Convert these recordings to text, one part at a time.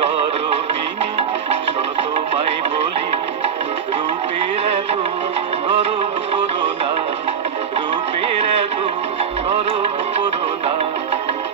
গরবিনী শোনো তোমায় বলি, রূপের এত গরব করো না, রূপের এত গরব করো না,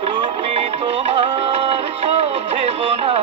রূপী তোমার সব দেব না।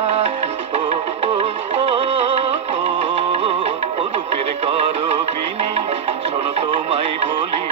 ও ও ও ও ও রূপের গরবিনী শোনো তোমায় বলি,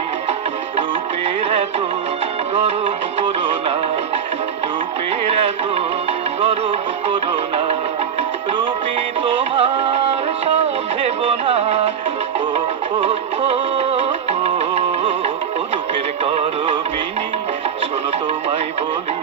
রূপের এত গরব করো না, রূপের এত গরব করো না, রূপী তোমার সব ভেব না। ও ও ও ও ও রূপের গরবিনী শোনো তোমায় বলি।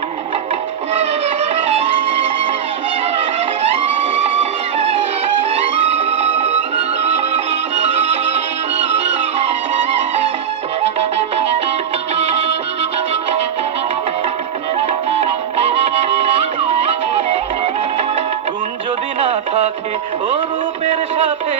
গুণ যদি না থাকে ও রূপের সাথে,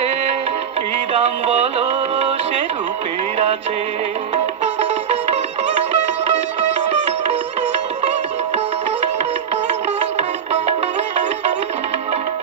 কি দাম বলো সে রূপের আছে।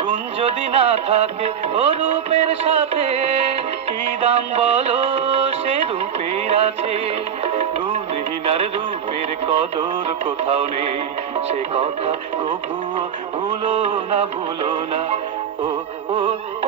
গুণ যদি না থাকে ও রূপের সাথে, কি দাম বলো সে রূপের আছে। গুণহীনার রূপের কদর কোথাও নেই, সে কথা কবুও ভুলো না, ভুলো না। ও ও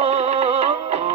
ও ও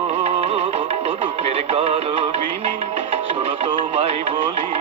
ও রূপের গরবিনী শোনো তোমায় বলি।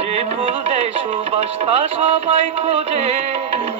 যে ফুল দেয় সুবাস তা সবাই খোঁজে,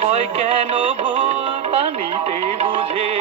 হয় কেন ভুল তা নিতে বুঝে।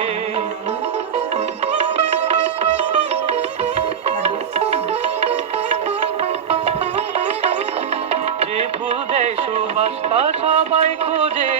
যে ফুল দেয় সুবাস তা সবাই খোঁজে,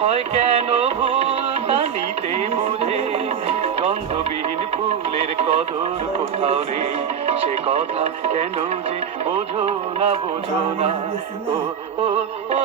হয় কেন ভুল তা নিতে বুঝে। গন্ধবিহীন ফুলের কদর কোথাও নেই, সে কথা কেন যে বোঝো না, বোঝো না। ও ও ও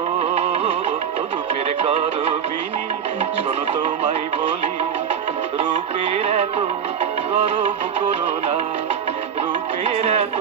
ও ও রূপের গরবিনী শোনো তোমায় বলি, রূপের এত গরব করো না, রূপের এত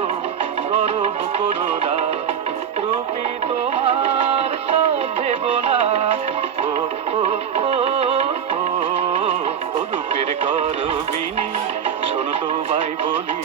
গরব করো না, রূপী তোমার সব দেব না। ও ও ও ও ও রূপের গরবিনী শোনো তোমায় বলি।